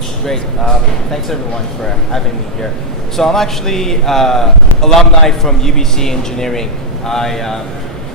Great. Thanks everyone for having me here. So I'm actually alumni from UBC Engineering. I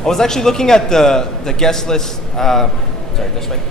was actually looking at the guest list. Sorry, this way.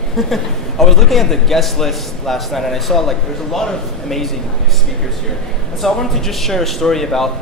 I was looking at the guest list last night, and I saw like there's a lot of amazing speakers here. And so I wanted to just share a story about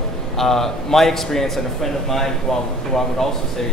my experience and a friend of mine who I would also say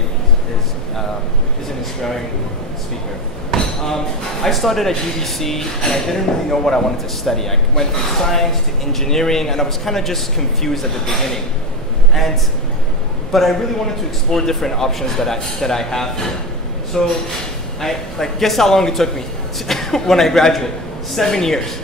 is an inspiring speaker. I started at UBC and I didn't really know what I wanted to study. I went from science to engineering and I was kind of just confused at the beginning. But I really wanted to explore different options that I have here. So guess how long it took me when I graduated? 7 years.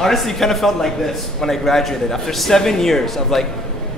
Honestly, it kind of felt like this when I graduated. After 7 years of like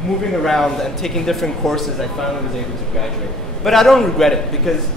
moving around and taking different courses, I finally was able to graduate. But I don't regret it because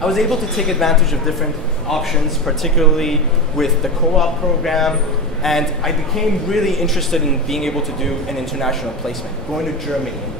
I was able to take advantage of different options, particularly with the co-op program, and I became really interested in being able to do an international placement, going to Germany and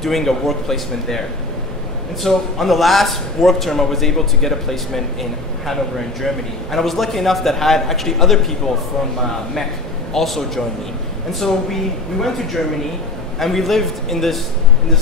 doing a work placement there. And so on the last work term, I was able to get a placement in Hanover in Germany, and I was lucky enough that I had actually other people from MEC also join me. And so we went to Germany, and we lived in this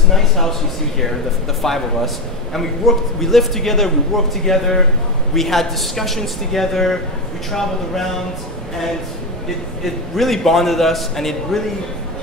nice house you see here, the five of us, and we lived together, we worked together, we had discussions together, we traveled around, and it really bonded us, and it really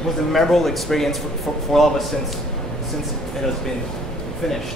was a memorable experience for all of us since it has been finished.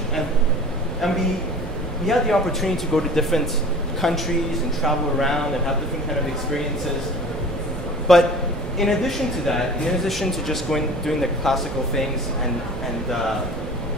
And we had the opportunity to go to different countries and travel around and have different kind of experiences. But in addition to that, in addition to just doing the classical things and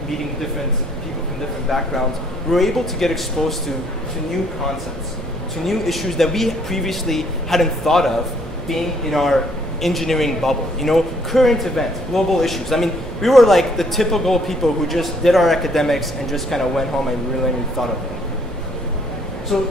meeting different people from different backgrounds, we were able to get exposed to new concepts, to new issues that we previously hadn't thought of being in our engineering bubble. You know, current events, global issues. I mean, we were like the typical people who just did our academics and just kind of went home and really thought of it. So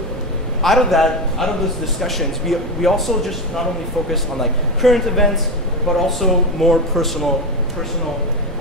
out of those discussions, we also just not only focused on like current events, but also more personal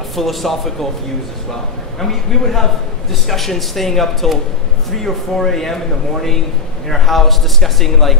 philosophical views as well. And we would have discussions staying up till 3 or 4 a.m. in the morning in our house discussing like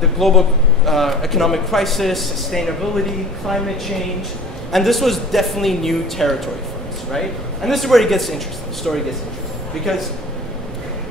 the global economic crisis, sustainability, climate change. And this was definitely new territory for us, right? And this is where it gets interesting, the story gets interesting. Because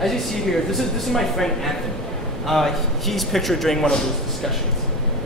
as you see here, this is my friend Anthony. He's pictured during one of those discussions.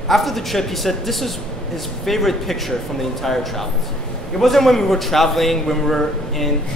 After the trip, he said this is his favorite picture from the entire travels. It wasn't when we were traveling, when we were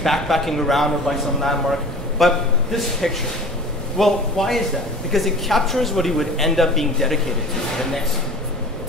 backpacking around or by some landmark, but this picture. Well, why is that? Because it captures what he would end up being dedicated to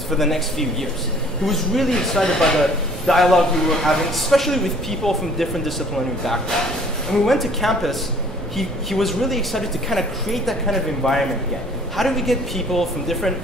for the next few years. He was really excited by the dialogue we were having, especially with people from different disciplinary backgrounds. And we went to campus. He was really excited to kind of create that kind of environment again. How do we get people from different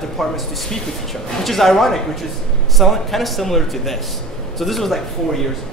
departments to speak with each other? Which is ironic, which is kind of similar to this. So this was like 4 years ago.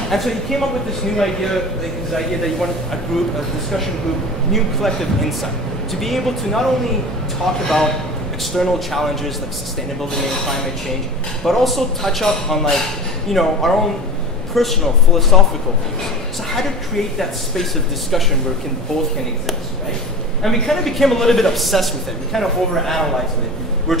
And so he came up with this new idea, like this idea that he wanted a discussion group, new collective insight, to be able to not only talk about external challenges like sustainability and climate change, but also touch up on like, you know, our own personal philosophical views. So how to create that space of discussion where both can exist, right? And we kind of became a little bit obsessed with it. We kind of overanalyzed it. We're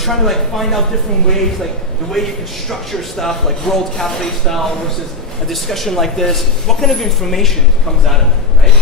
trying to like find out different ways, like the way you can structure stuff, like World Cafe style versus a discussion like this. What kind of information comes out of it, right?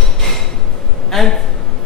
And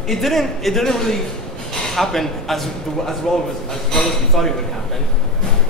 it didn't really happen as well as we thought it would happen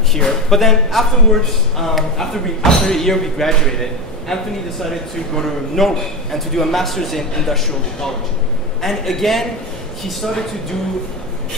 here. But then afterwards, after a year we graduated, Anthony decided to go to Norway and to do a master's in industrial ecology. And again, he started to do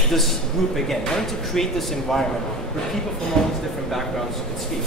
this group again. He wanted to create this environment where people from all these different backgrounds could speak.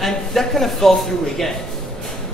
And that kind of fell through again.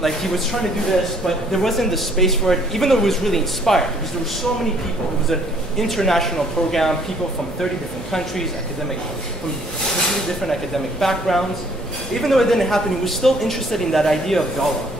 Like he was trying to do this, but there wasn't the space for it, even though it was really inspired, because there were so many people. It was an international program, people from 30 different countries, from 30 different academic backgrounds. Even though it didn't happen, he was still interested in that idea of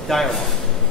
dialogue.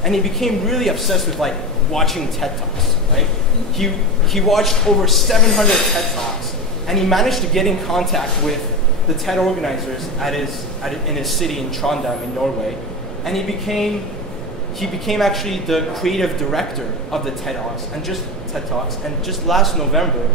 And he became really obsessed with like watching TED Talks, right? He watched over 700 TED Talks, and he managed to get in contact with the TED organizers in his city in Trondheim in Norway, and he became actually the creative director of the TED Talks. And just last November,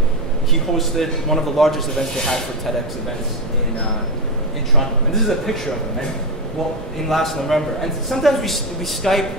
he hosted one of the largest events they had for TEDx events in Toronto. And this is a picture of him, well, in last November. And sometimes we Skype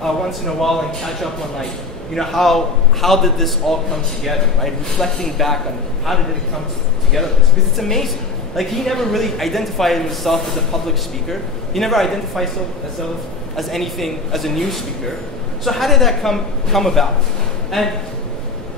once in a while and catch up on like, you know, how did this all come together, right? Reflecting back on how did it come together, because it's amazing. Like, he never really identified himself as a public speaker. He never identified himself as anything, as a news speaker. So how did that come about? And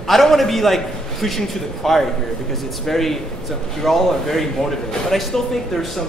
I don't want to be like preaching to the choir here, because you all are very motivated. But I still think there's some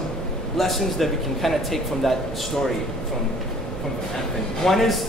lessons that we can kind of take from that story from Anthony. One is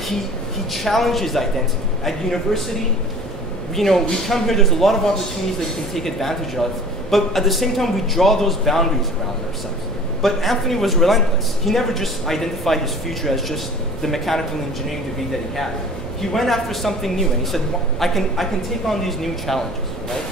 he challenged his identity. At university, you know, we come here, there's a lot of opportunities that we can take advantage of, but at the same time, we draw those boundaries around ourselves. But Anthony was relentless. He never just identified his future as just the mechanical engineering degree that he had. He went after something new, and he said, I can take on these new challenges, right?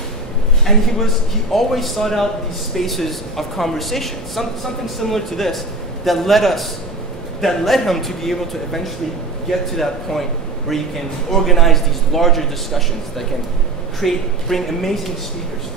And he always sought out these spaces of conversation, something similar to this, that led him to be able to eventually get to that point where you can organize these larger discussions that can bring amazing speakers,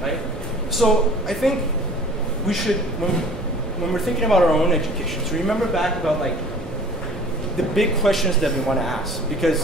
right? So I think we should, when we're thinking about our own education, to remember back about like the big questions that we want to ask, because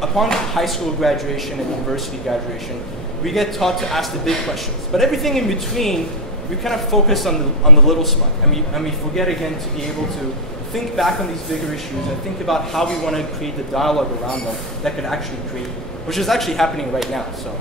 upon high school graduation and university graduation, we get taught to ask the big questions. But everything in between, we kind of focus on the little spot, and we forget again to be able to think back on these bigger issues and think about how we want to create the dialogue around them that could actually create, which is actually happening right now. So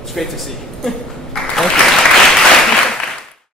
it's great to see.